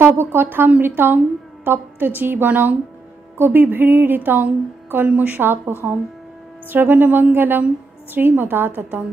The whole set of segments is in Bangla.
তব কথামৃতং তপ্ত জীবনং কবিভিড়িতং কলমশাপহম শ্রবণমঙ্গলম শ্রীমদাততং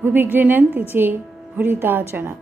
ভুবি গৃণন্তি যে ভুরিদা জনা।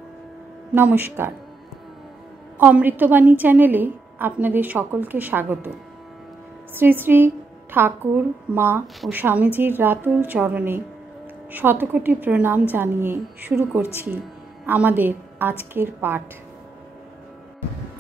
নমস্কার, অমৃতবাণী চ্যানেলে আপনাদের সকলকে স্বাগত। শ্রী শ্রী ঠাকুর, মা ও স্বামীজির রাতুল চরণে শতকোটি প্রণাম জানিয়ে শুরু করছি আমাদের আজকের পাঠ।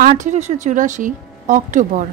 1884 অক্টোবর।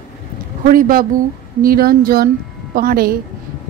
হরিবাবু, নিরঞ্জন, পাঁড়ে,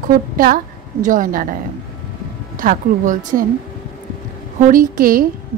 খোট্টা, জয়নারায়ণ। ঠাকুর বলছেন, হরিকে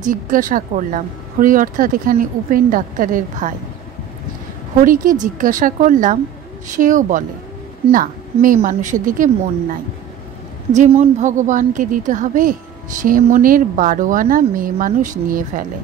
জিজ্ঞাসা করলাম। হরি অর্থাৎ এখানে উপেন ডাক্তারের ভাই। হরিকে জিজ্ঞাসা করলাম, সেও বলে না, মেয়ে মানুষের দিকে মন নাই। যে মন ভগবানকে দিতে হবে সে মনের 12 আনা মেয়ে মানুষ নিয়ে ফেলে।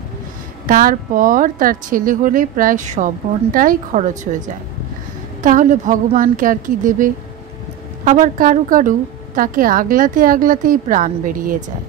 তারপর তার ছেলে হলে প্রায় সব মনটাই খরচ হয়ে যায়। তাহলে ভগবানকে আর কি দেবে? আবার কারু কারু তাকে আগলাতে আগলাতেই প্রাণ বেরিয়ে যায়।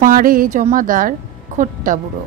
পাঁড়ে জমাদার খোট্টা বুড়ো,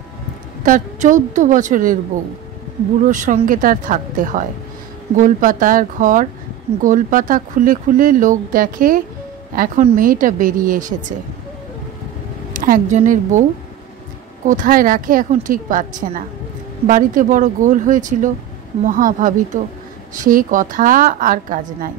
তার 14 বছরের বউ। বুড়োর সঙ্গে তার থাকতে হয়। গোলপাতার ঘর, গোলপাতা খুলে খুলে লোক দেখে এখন মেয়েটা বেরিয়ে এসেছে। একজনের বউ কোথায় রাখে এখন ঠিক পাচ্ছে না। বাড়িতে বড় গোল হয়েছিল, মহাভাবিত, সে কথা আর কাজ নাই।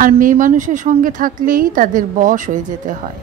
আর মেয়ে মানুষের সঙ্গে থাকলেই তাদের বশ হয়ে যেতে হয়।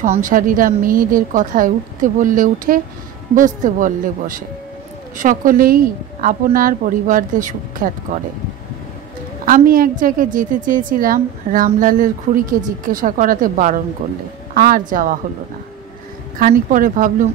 সংসারীরা মেয়েদের কথায় উঠতে বললে উঠে, বসতে বললে বসে। সকলেই আপনার পরিবারদের সুখ্যাত করে। আমি এক জায়গায় যেতে চেয়েছিলাম, রামলালের খুড়িকে জিজ্ঞাসা করাতে বারণ করলে, আর যাওয়া হলো না। খানিক পরে ভাবলুম,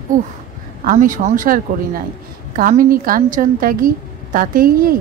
আমি সংসার করি নাই, কামিনী কাঞ্চন ত্যাগী, তাতেই এই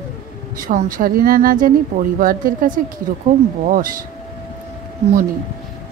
সংসারী না জানি পরিবারদের কাছে কীরকম বশ। মনি,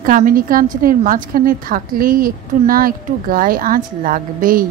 কামিনী কাঞ্চনের মাঝখানে থাকলেই একটু না একটু গায়ে আঁচ লাগবেই।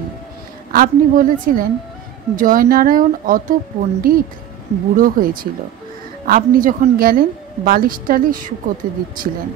আপনি বলেছিলেন জয়নারায়ণ অত পণ্ডিত, বুড়ো হয়েছিল। আপনি যখন গেলেন বালিশ টালিশ শুকোতে দিচ্ছিলেন।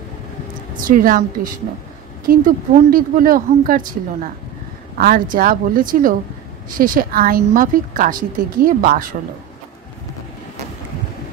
শ্রীরামকৃষ্ণ, কিন্তু পণ্ডিত বলে অহংকার ছিল না। আর যা বলেছিল শেষে আইন মাফিক কাশিতে গিয়ে বাস হলো।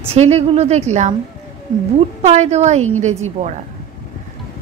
ছেলেগুলো দেখলাম বুট পায়ে দেওয়া ইংরেজি পড়া।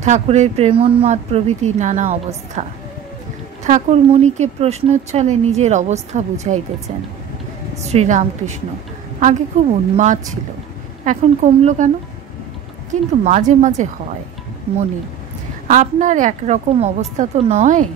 ঠাকুরের প্রেমোন্মাদ প্রভৃতি নানা অবস্থা। ঠাকুর মণিকে প্রশ্নোচ্ছলে নিজের অবস্থা বুঝাইতেছেন। শ্রীরামকৃষ্ণ, আগে খুব উন্মাদ ছিল, এখন কমলো কেন? কিন্তু মাঝে মাঝে হয়। মণি, আপনার একরকম অবস্থা তো নয়।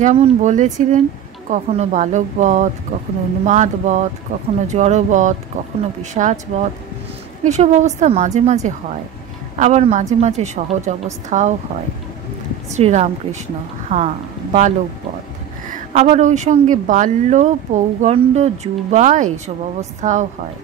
যেমন বলেছিলেন, কখনো বালকবধ, কখনো উন্মাদবধ, কখনো জড়বধ, কখনো পিশাচবধ। এসব অবস্থা মাঝে মাঝে হয়, আবার মাঝে মাঝে সহজ অবস্থাও হয়। শ্রীরামকৃষ্ণ, হ্যাঁ, বালকবধ, আবার ওই সঙ্গে বাল্য, পৌগণ্ড, যুবা এসব অবস্থাও হয়।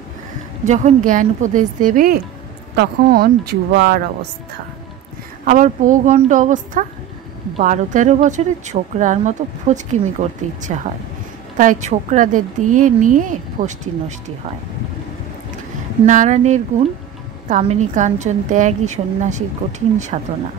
যখন জ্ঞান উপদেশ দেবে তখন যুবার অবস্থা, আবার পৌগণ্ড অবস্থা। 12-13 বছরের ছোকরার মতো ফচকিমি করতে ইচ্ছা হয়, তাই ছোকরাদের দিয়ে নিয়ে ফষ্টি নষ্টি হয়। নারায়ণের গুণ, কামিনী কাঞ্চন ত্যাগী সন্ন্যাসীর কঠিন সাধনা।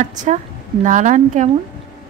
আচ্ছা, নারায়ণ কেমন?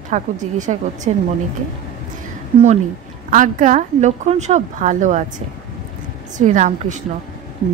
ঠাকুর জিজ্ঞাসা করছেন মণিকে। মণি, আজ্ঞা, লক্ষণ সব ভালো আছে। শ্রীরামকৃষ্ণ,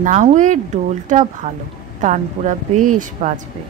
নাউয়ের ডোলটা ভালো, তানপুরা বেশ বাজবে।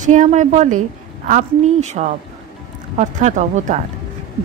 সে আমায় বলে আপনি সব, অর্থাৎ অবতার।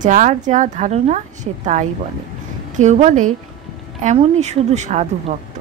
যার যা ধারণা সে তাই বলে। কেউ বলে এমনই শুধু সাধু ভক্ত।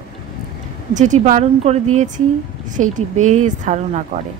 যেটি বারণ করে দিয়েছি সেইটি বেশ ধারণা করে।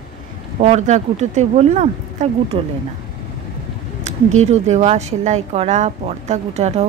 পর্দা গুটোতে বললাম, তা গুটোলে না। গেরো দেওয়া, সেলাই করা, পর্দা গুটানো,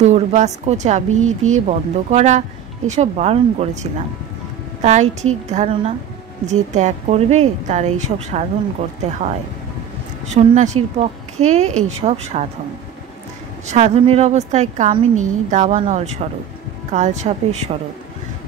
দোরবাস্ক চাবি দিয়ে বন্ধ করা, এসব বারণ করেছিলাম। তাই ঠিক ধারণা, যে ত্যাগ করবে তার এইসব সাধন করতে হয়। সন্ন্যাসীর পক্ষে এইসব সাধন। সাধনের অবস্থায় কামিনী দাবানল স্বরূপ, কালসাপের স্বরূপ।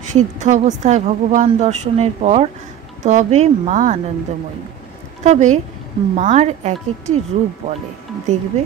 সিদ্ধ অবস্থায় ভগবান দর্শনের পর তবে মা আনন্দময়ী। তবে মার এক একটি রূপ বলে, দেখবে।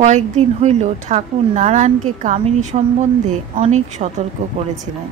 কয়েকদিন হইল ঠাকুর নারায়ণকে কামিনী সম্বন্ধে অনেক সতর্ক করেছিলেন।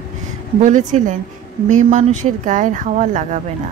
বলেছিলেন, মেয়ে মানুষের গায়ের হাওয়া লাগাবে না,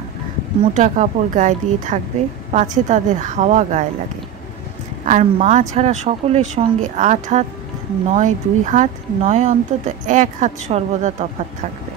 মোটা কাপড় গায়ে দিয়ে থাকবে, পাছে তাদের হাওয়া গায়ে লাগে। আর মা ছাড়া সকলের সঙ্গে 8 হাত নয় 2 হাত, নয় অন্তত 1 হাত সর্বদা তফাৎ থাকবে।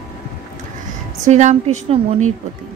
শ্রীরামকৃষ্ণ মণির প্রতি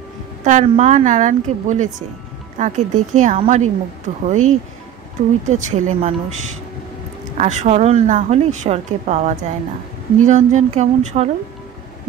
তার মা নারায়ণকে বলেছে, তাকে দেখে আমারই মুগ্ধ হই, তুই তো ছেলে মানুষ, আর সরল না হলে ঈশ্বরকে পাওয়া যায় না। নিরঞ্জন কেমন সরল?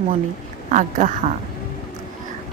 মণি, আজ্ঞা হাঁ।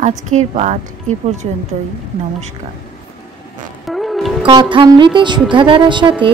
আজকের পাঠ এ পর্যন্তই। নমস্কার। কথামৃতের সুধাধারার সাথে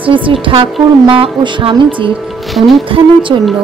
শ্রী শ্রী ঠাকুর, মা ও স্বামীজির অনুত্থানের জন্য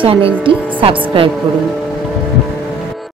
চ্যানেলটি সাবস্ক্রাইব করুন।